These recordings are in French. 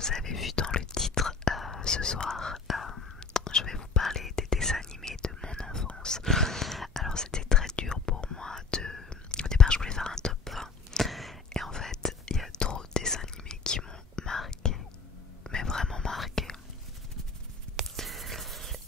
vous avez vu dans le titre, ce soir, je vais vous parler des dessins animés de mon enfance. Alors c'était très dur pour moi de... Au départ je voulais faire un top 20 et en fait il y a trop de dessins animés qui m'ont marqué, mais vraiment marqué.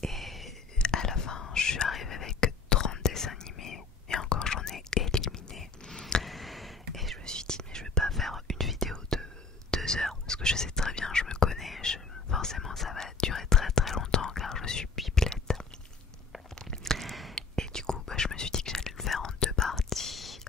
Et à la fin je suis arrivée avec 30 dessins animés et encore j'en ai éliminé. Et je me suis dit mais je vais pas faire une vidéo de 2 heures parce que je sais très bien, je me connais, forcément ça va durer très très longtemps car je suis pipelette. Et du coup je me suis dit que j'allais le faire en 2 parties.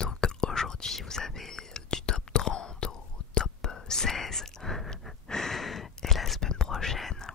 Donc aujourd'hui vous avez du top 30 au top 16 et la semaine prochaine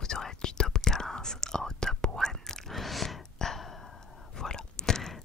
vous aurez du top 15 au top 1. Voilà,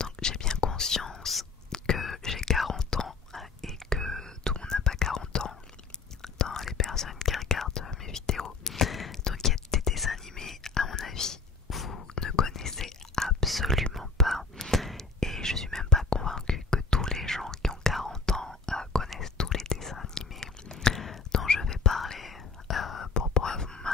donc j'ai bien conscience que j'ai 40 ans et que tout le monde n'a pas 40 ans. Dans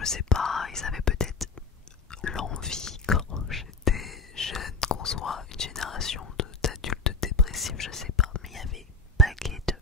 je sais pas, ils avaient peut-être l'envie quand j'étais jeune qu'on soit une génération d'adultes dépressifs, je sais pas, mais il y avait paquet de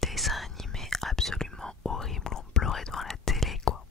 dessins animés absolument horribles, on pleurait devant la télé quoi.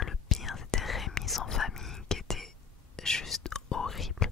Le pire c'était Rémi sans famille qui était juste horrible.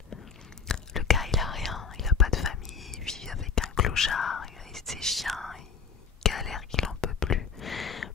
Le gars il a rien, il a pas de famille, il vit avec un clochard, il a ses chiens, il galère qu'il en peut plus.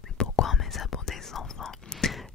Mais pourquoi on met ça pour des enfants?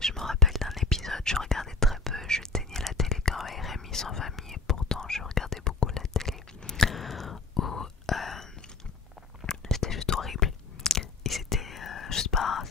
Je me rappelle d'un épisode, je regardais très peu, je teignais la télé quand il y avait Rémi sans famille et pourtant je regardais beaucoup la télé. Où c'était juste horrible. Et c'était, je sais pas,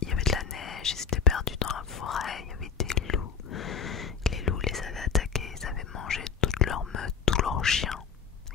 il y avait de la neige, ils étaient perdus dans la forêt, il y avait des loups. Les loups les avaient attaqués, ils avaient mangé toute leur meute, tous leurs chiens.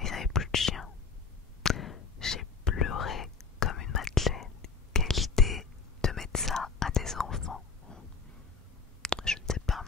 Ils avaient plus de chiens. J'ai pleuré comme une madeleine. Quelle idée de mettre ça à des enfants. Je ne sais pas.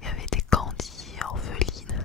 Il y avait des Candy orphelines.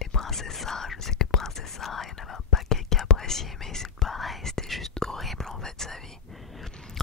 Les Princessas, je sais que Princessa, il y en avait un paquet qui appréciaient, mais c'est pareil, c'était juste horrible en fait sa vie.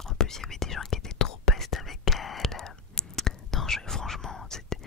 En plus, il y avait des gens qui étaient trop pestes avec elle. Non, franchement, c'était...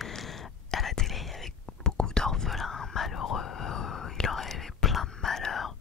À la télé, il y avait beaucoup d'orphelins malheureux, il leur avait plein de malheurs.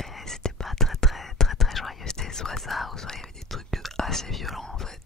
Et c'était pas très joyeux, c'était soit ça, ou soit il y avait des trucs assez violents en fait.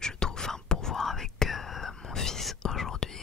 Je trouve, enfin, pour voir avec mon fils aujourd'hui,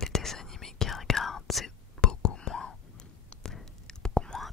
les dessins animés qu'il regarde, c'est beaucoup moins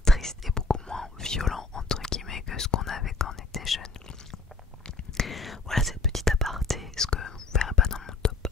triste et beaucoup moins violent entre guillemets que ce qu'on avait quand on était jeune. Voilà cette petite aparté, ce que vous verrez pas dans mon top.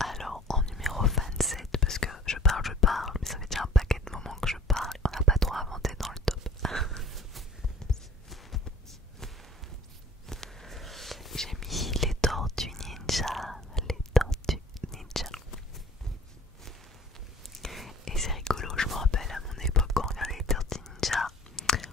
Alors en numéro 27, parce que je parle, mais ça fait déjà un paquet de moments que je parle, on n'a pas trop inventé dans le top. J'ai mis les Tortues Ninja, Et c'est rigolo, je me rappelle à mon époque quand on regardait les Tortues Ninja,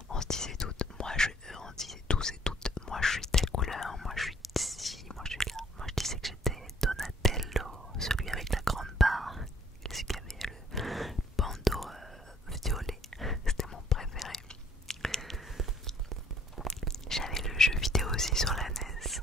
on se disait toutes, on se disait tous et toutes, moi je suis telle couleur, moi je suis ici, moi je suis là. Moi je disais que j'étais Donatello, celui avec la grande barre, celui qui avait le bandeau violet, c'était mon préféré. J'avais le jeu vidéo aussi sur la NES.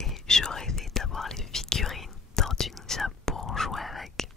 Et je rêvais d'avoir les figurines Tortues Ninja pour jouer avec.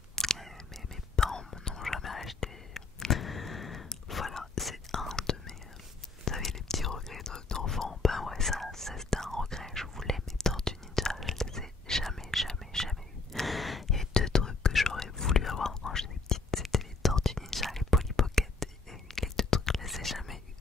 Mais mes parents m'en ont jamais acheté. Voilà, c'est un de mes... Vous savez, les petits regrets d'enfant. Ben ouais, ça c'était un regret. Je voulais mes Tortues Ninja, je les ai jamais eu. Il y avait deux trucs que j'aurais voulu avoir quand j'étais petite. C'était les Tortues Ninja, les Polly Pocket. Et les deux trucs, je les ai jamais eu.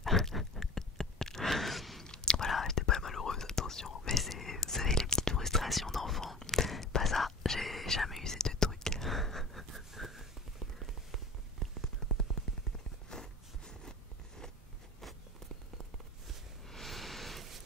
Voilà, j'étais pas malheureuse, attention, mais vous savez, les petites frustrations d'enfant, pas ça, j'ai jamais eu ces deux trucs.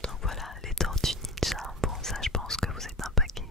Donc voilà, les Tortues Ninja, bon ça je pense que vous êtes un paquet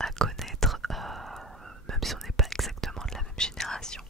à connaître, même si on n'est pas exactement de la même génération.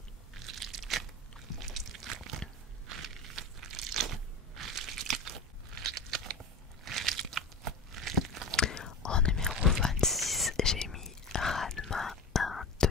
En numéro 26, j'ai mis Ranma 1-2,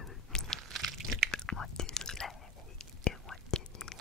moitié soleil et moitié nuit.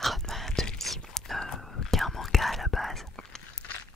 Ranma 1-2, qui est un manga à la base.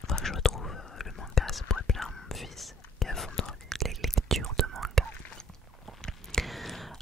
Enfin, je retrouve le manga, ça pourrait plaire à mon fils qui est à fond dans les lectures de manga.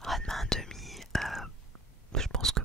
Ranma 1-2, je pense que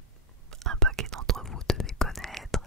un paquet d'entre vous devez connaître.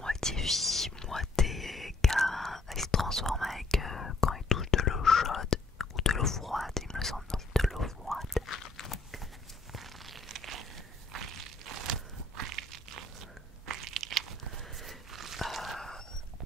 Moitié fille, moitié gars, il se transforme avec quand il touche de l'eau chaude ou de l'eau froide, il me semble, de l'eau froide.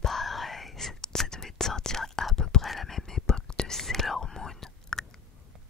Pareil, ça devait sortir à peu près à la même époque de Sailor Moon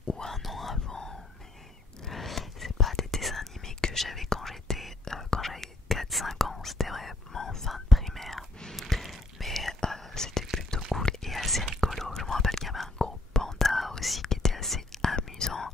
ou un an avant, mais c'est pas des dessins animés que j'avais quand j'avais 4-5 ans, c'était vraiment fin de primaire, mais c'était plutôt cool et assez rigolo. Je me rappelle qu'il y avait un gros panda aussi qui était assez amusant.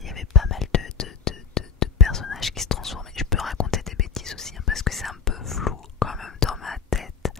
Il y avait pas mal de personnages qui se transformaient. Je peux raconter des bêtises aussi hein, parce que c'est un peu flou quand même dans ma tête,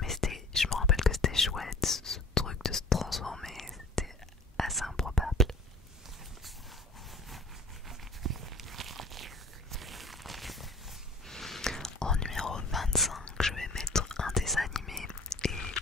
mais je me rappelle que c'était chouette.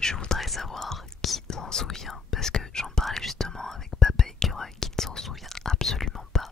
je voudrais savoir qui s'en souvient, parce que j'en parlais justement avec Papa Écureuil qui ne s'en souvient absolument pas.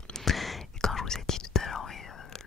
Et quand je vous ai dit tout à l'heure, oui,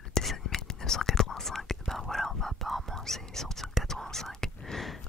le dessin animé de 1985, ben voilà, enfin, apparemment c'est sorti en 85,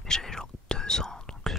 mais j'avais genre 2 ans, donc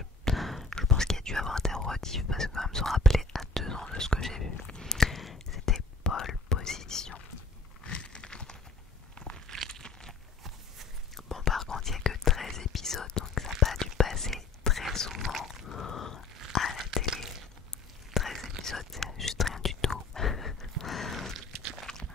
je pense qu'il y a dû avoir des rediffs parce que quand même se rappeler à 2 ans de ce que j'ai vu. C'était Pole Position. Bon, par contre, il n'y a que 13 épisodes, donc ça n'a pas dû passer très souvent à la télé. 13 épisodes, c'est juste rien du tout.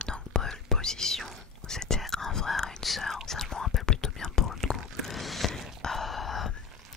Donc Pole Position, c'était un frère et une sœur, ça je m'en rappelle plutôt bien pour le coup.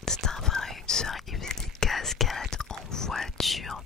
C'était un frère et une sœur, ils faisaient des cascades en voiture.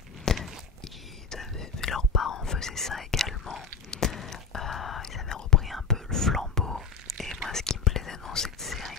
Leurs parents faisaient ça également. Ils avaient repris un peu le flambeau. Et moi ce qui me plaisait dans cette série,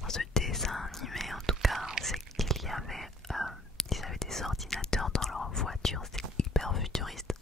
dans ce dessin animé en tout cas, c'est qu'ils avaient des ordinateurs dans leur voiture, c'était hyper futuriste.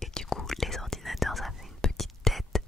Et du coup les ordinateurs ça faisait une petite tête,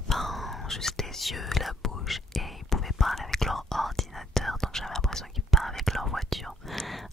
enfin juste les yeux, la bouche, et ils pouvaient parler avec leur ordinateur, donc j'avais l'impression qu'ils parlaient avec leur voiture,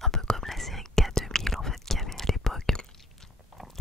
un peu comme la série K2000 en fait qu'il y avait à l'époque.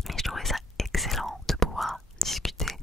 Et je trouvais ça excellent de pouvoir discuter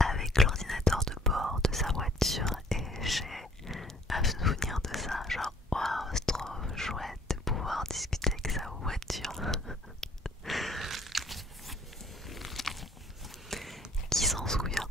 avec l'ordinateur de bord de sa voiture, et j'ai un souvenir de ça, genre waouh, c'est trop chouette de pouvoir discuter avec sa voiture. Qui s'en souvient?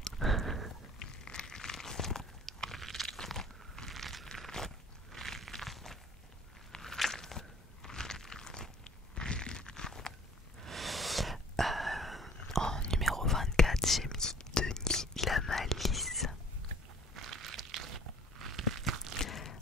En numéro 24, j'ai mis Denis la Malice.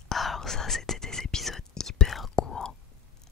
Alors ça, c'était des épisodes hyper courts.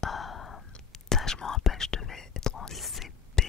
Ça, je m'en rappelle, je devais être en CP,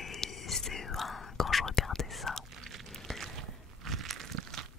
C20 quand je regardais ça.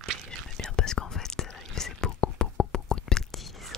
Et j'aimais bien parce qu'en fait, il faisait beaucoup de bêtises.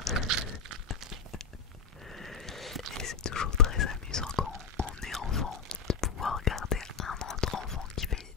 Et c'est toujours très amusant quand on est enfant de pouvoir regarder un autre enfant qui fait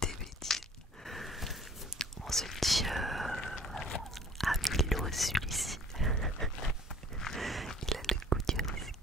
des bêtises. On se dit Amilo celui-ci. Il a le goût du risque.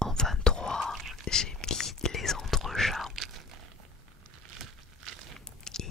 En 23, j'ai mis les entrechats.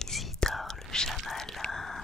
Isidore le chat malin.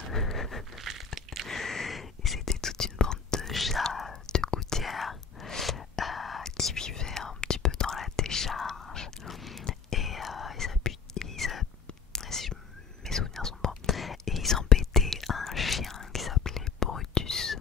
Et c'était toute une bande de chats de gouttière qui vivaient un petit peu dans la décharge. Et si mes souvenirs sont bons, et ils embêtaient un chien qui s'appelait Brutus.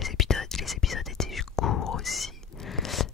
Les épisodes étaient courts aussi.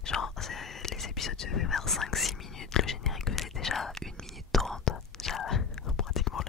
Genre, les épisodes se faisaient vers 5-6 minutes. Le générique faisait déjà 1 minute 30. Déjà, pratiquement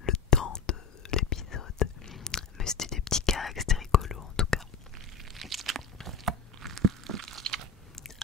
le temps de l'épisode. Mais c'était des petits gags, c'était rigolo en tout cas.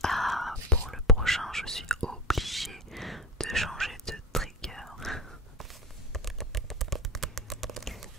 Ah, pour le prochain, je suis obligée de changer de trigger.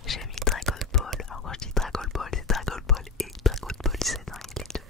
J'ai mis Dragon Ball. Alors quand je dis Dragon Ball, c'est Dragon Ball et Dragon Ball Z, hein, il y a les deux.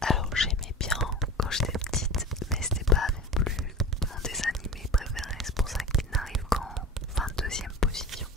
Alors j'aimais bien quand j'étais petite, mais c'était pas non plus mon dessin animé préféré, c'est pour ça qu'il n'arrive qu'en 22e position.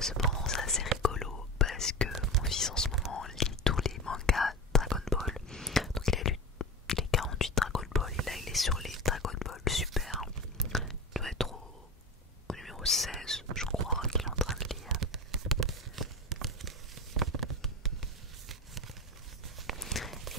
Cependant c'est assez rigolo parce que mon fils en ce moment lit tous les mangas Dragon Ball. Donc il a lu les 48 Dragon Ball et là il est sur les Dragon Ball Super. Il doit être au numéro 16 je crois qu'il est en train de lire.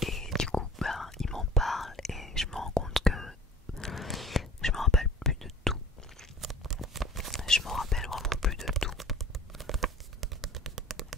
Et du coup il m'en parle et je me rends compte que je me rappelle plus de tout. Je me rappelle vraiment plus de tout.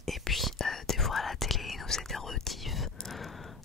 Et puis des fois à la télé ils nous faisaient des rediffs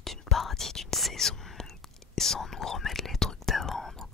d'une partie d'une saison sans nous remettre les trucs d'avant, donc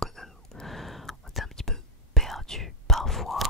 on était un petit peu perdu parfois.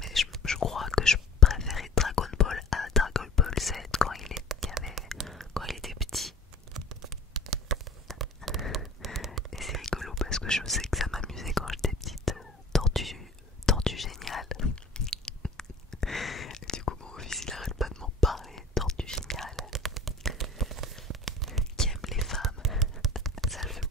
Mais je crois que je préférais Dragon Ball à Dragon Ball Z quand il était petit. Et c'est rigolo parce que je sais que ça m'amusait quand j'étais petite. Tortue géniale.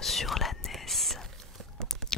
sur la NES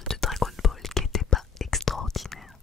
de Dragon Ball qui était pas extraordinaire.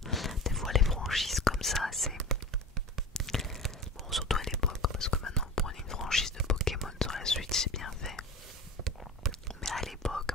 Des fois les franchises comme ça c'est... Bon, surtout à l'époque, parce que maintenant vous prenez une franchise de Pokémon sur la Switch, c'est bien fait. Mais à l'époque...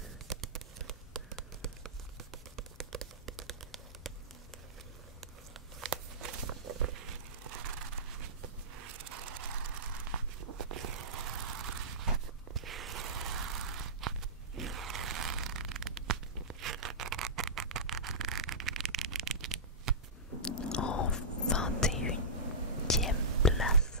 En 21e place,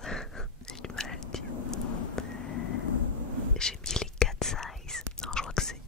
j'ai du mal à le dire, j'ai mis les 4 size. Non, je crois que c'est...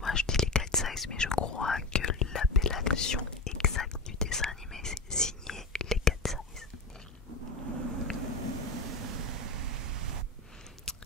Moi je dis les 4 size, mais je crois que l'appellation exacte du dessin animé c'est signé les 4 size.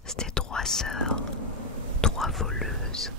C'était 3 sœurs, 3 voleuses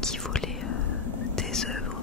qui volaient des œuvres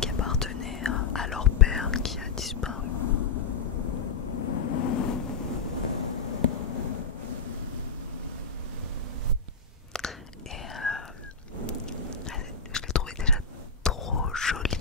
qui appartenaient à leur père qui a disparu. Et je l'ai trouvé déjà trop jolie.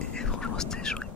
Et franchement c'était chouette.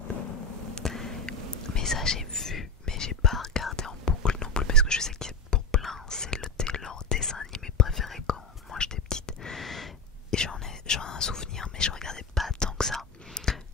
Mais ça j'ai vu, mais j'ai pas regardé en boucle non plus parce que je sais que pour plein c'est leur dessin animé préféré quand moi j'étais petite. Et j'en ai un souvenir, mais je regardais pas tant que ça.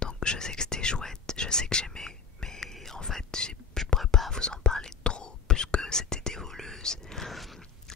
Donc je sais que c'était chouette, je sais que j'aimais, mais en fait je pourrais pas vous en parler trop puisque c'était des voleuses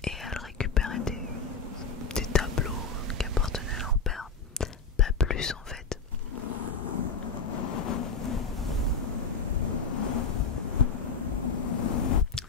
et elles récupéraient des tableaux qui appartenaient à leur père. Pas plus en fait.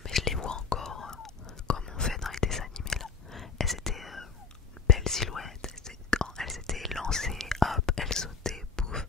Mais je les vois encore comme on fait dans les dessins animés là. Elles étaient belles silhouettes, quand elles s'étaient lancées, hop, elles sautaient, pouf.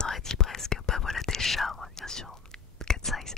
On aurait dit presque, bah voilà des chats, bien sûr, 4 size.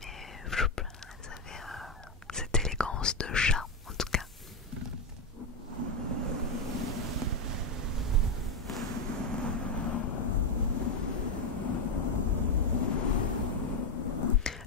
Mais elles avaient cette élégance de chat en tout cas.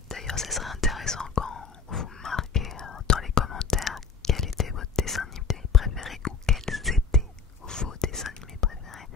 D'ailleurs, ce serait intéressant quand vous marquez dans les commentaires quel était votre dessin animé préféré ou quels étaient vos dessins animés préférés.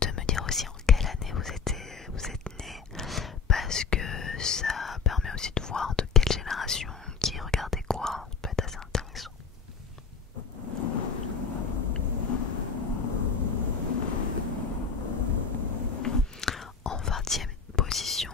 De me dire aussi en quelle année vous êtes né, parce que ça permet aussi de voir de quelle génération qui regardait quoi. Ça peut être assez intéressant. En 20e position,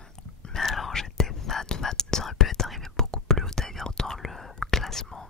mais alors j'étais fan, ça aurait pu être arrivé beaucoup plus haut d'ailleurs dans le classement.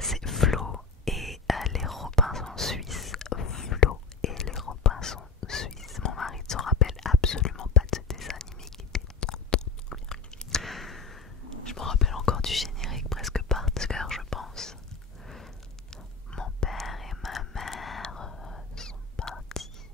C'est Flo et les Robinsons suisses. Flo et les Robinsons suisses. Mon mari ne se rappelle absolument pas de ce dessin animé qui était trop bien. Je me rappelle encore du générique presque par cœur, je pense. Mon père et ma mère sont partis.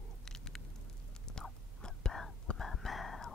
Non, mon père et ma mère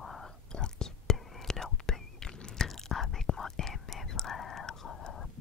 ont quitté leur pays avec moi et mes frères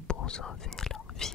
pour sauver leur vie.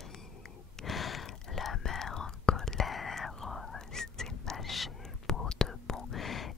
La mère en colère s'est fâchée pour de bon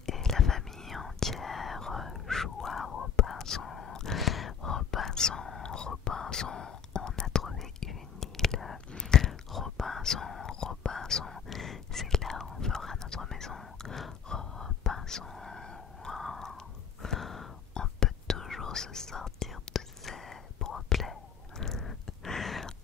et la famille entière joue à Robinson. Robinson, Robinson, on a trouvé une île. Robinson, Robinson, c'est là où on fera notre maison. Robinson, on peut toujours se sortir de ses problèmes.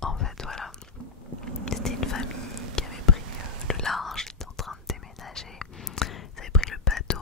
En fait, voilà, c'était une famille qui avait pris le large, était en train de déménager. Ils avaient pris le bateau,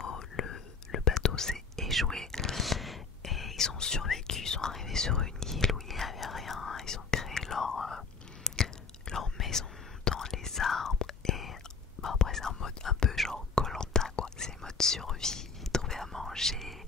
le bateau s'est échoué et ils ont survécu. Ils sont arrivés sur une île où il n'y avait rien. Ils ont créé leur maison dans les arbres et après c'est un mode un peu genre Koh-Lanta quoi. C'est mode survie, trouver à manger,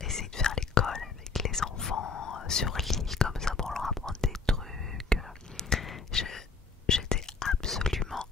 essayer de faire l'école avec les enfants sur l'île comme ça pour leur apprendre des trucs. J'étais absolument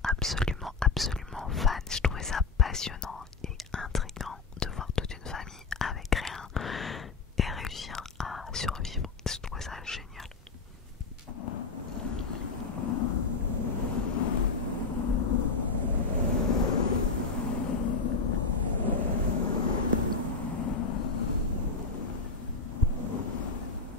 fan. Je trouvais ça passionnant et intriguant de voir toute une famille avec rien et réussir à survivre. Je trouvais ça génial.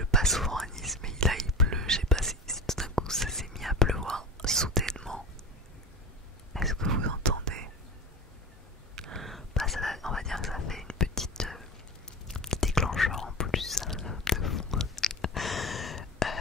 pleut pas souvent à Nice, mais là il pleut, je sais pas si tout d'un coup ça s'est mis à pleuvoir soudainement. Est-ce que vous entendez? Bah, on va dire que ça fait une petite déclencheur en plus de fond.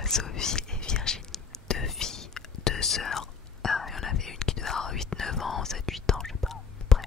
Sophie et Virginie, deux filles, deux sœurs. Il y en avait une qui devait avoir 8-9 ans, 7-8 ans, je sais pas, à peu près.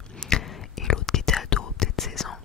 Et l'autre qui était ado, peut-être 16 ans.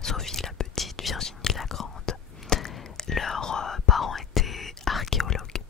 Sophie la petite, Virginie la grande. Leurs parents étaient archéologues.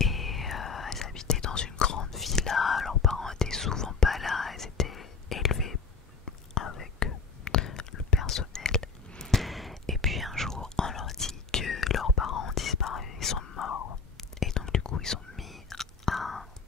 Et elles habitaient dans une grande villa. Leurs parents étaient souvent pas là, elles étaient élevées avec le personnel. Et puis un jour, on leur dit que leurs parents ont disparu, ils sont morts. Et donc du coup, ils sont mis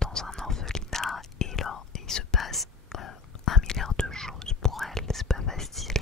dans un orphelinat. Et là, il se passe un milliard de choses pour elles. C'est pas facile.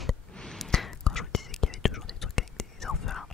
Quand je vous disais qu'il y avait toujours des trucs avec des orphelins.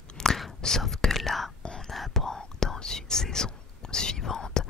Sauf que là, on apprend dans une saison suivante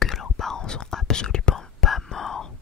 que leurs parents sont absolument pas morts.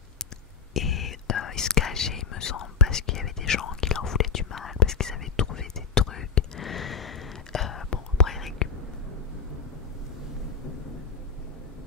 Et ils se cachaient, il me semble, parce qu'il y avait des gens qui leur voulaient du mal, parce qu'ils avaient trouvé des trucs. Bon, après, Eric.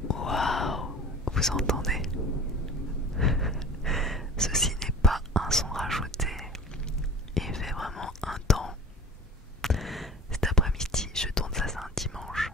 Waouh, vous entendez? Ceci n'est pas un son rajouté. Il fait vraiment un temps. Cet après-midi, je tourne ça, c'est un dimanche.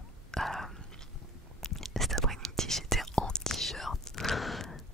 Cet après-midi, j'étais en t-shirt.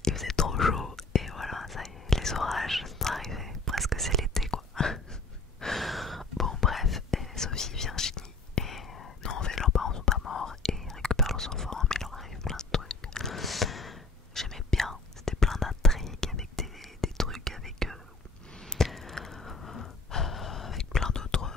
Il faisait trop chaud. Et voilà, ça y est, les orages sont arrivés. Presque c'est l'été, quoi. Bon, bref, et Sophie, Virginie. Et non, en fait, leurs parents sont pas morts. Et ils récupèrent leurs enfants, mais il leur arrive plein de trucs. J'aimais bien. C'était plein d'intrigues avec des trucs avec plein d'autres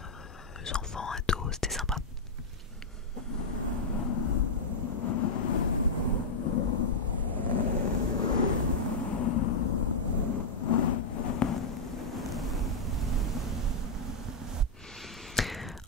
enfants, ados, c'était sympa.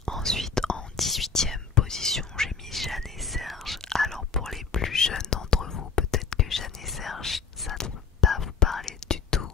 Ensuite, en 18e position, j'ai mis Jeanne et Serge. Alors pour les plus jeunes d'entre vous, peut-être que Jeanne et Serge, ça ne va pas vous parler du tout.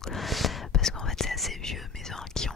Parce qu'en fait c'est assez vieux, mes gens qui ont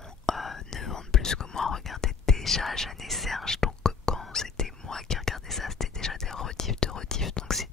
9 ans de plus que moi regardaient déjà Jeanne et Serge. Donc quand c'était moi qui regardais ça, c'était déjà des rediffs de rediffs. Donc c'est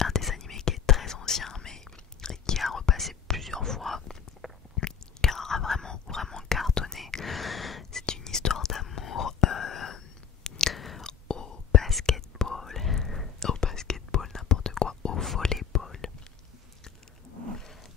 un des animés qui est très ancien, mais qui a repassé plusieurs fois, car a vraiment cartonné. C'est une histoire d'amour au basketball, n'importe quoi, au volleyball.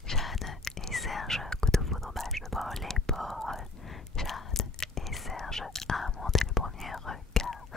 Jeanne et Serge, coup de foudre match de volleyball. Jeanne et Serge, amour dès le premier regard.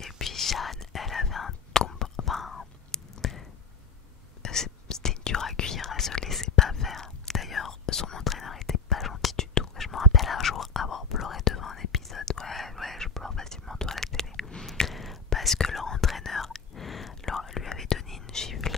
Et puis Jeanne, elle avait un combat, enfin, c'était dur à cuire, elle se laissait pas faire. D'ailleurs, son entraîneur était pas gentil du tout. Je me rappelle un jour avoir pleuré devant un épisode. Ouais, je pleure facilement devant la télé. Parce que leur entraîneur lui avait donné une gifle.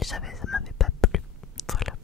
Je savais, ça m'avait pas plu. Voilà.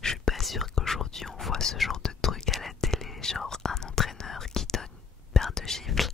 Je suis pas sûre qu'aujourd'hui on voit ce genre de truc à la télé, genre un entraîneur qui donne une paire de gifles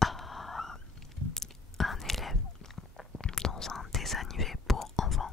à un élève dans un dessin animé pour enfants.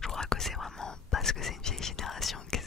Je crois que c'est vraiment parce que c'est une vieille génération que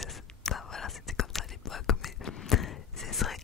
voilà, c'était comme ça à l'époque, mais ce serait,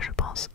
je pense,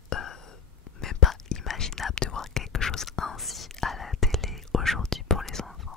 même pas imaginable de voir quelque chose ainsi à la télé aujourd'hui pour les enfants.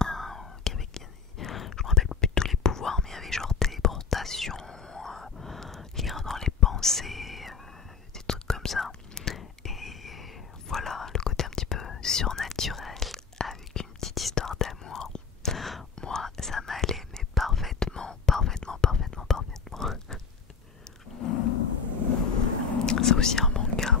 aussi un manga.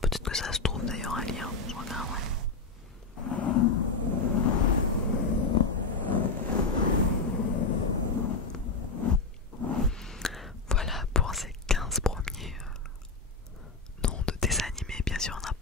Peut-être que ça se trouve d'ailleurs à lire, je regarderai. Voilà pour ces 15 premiers noms de dessins animés. Bien sûr, il y en a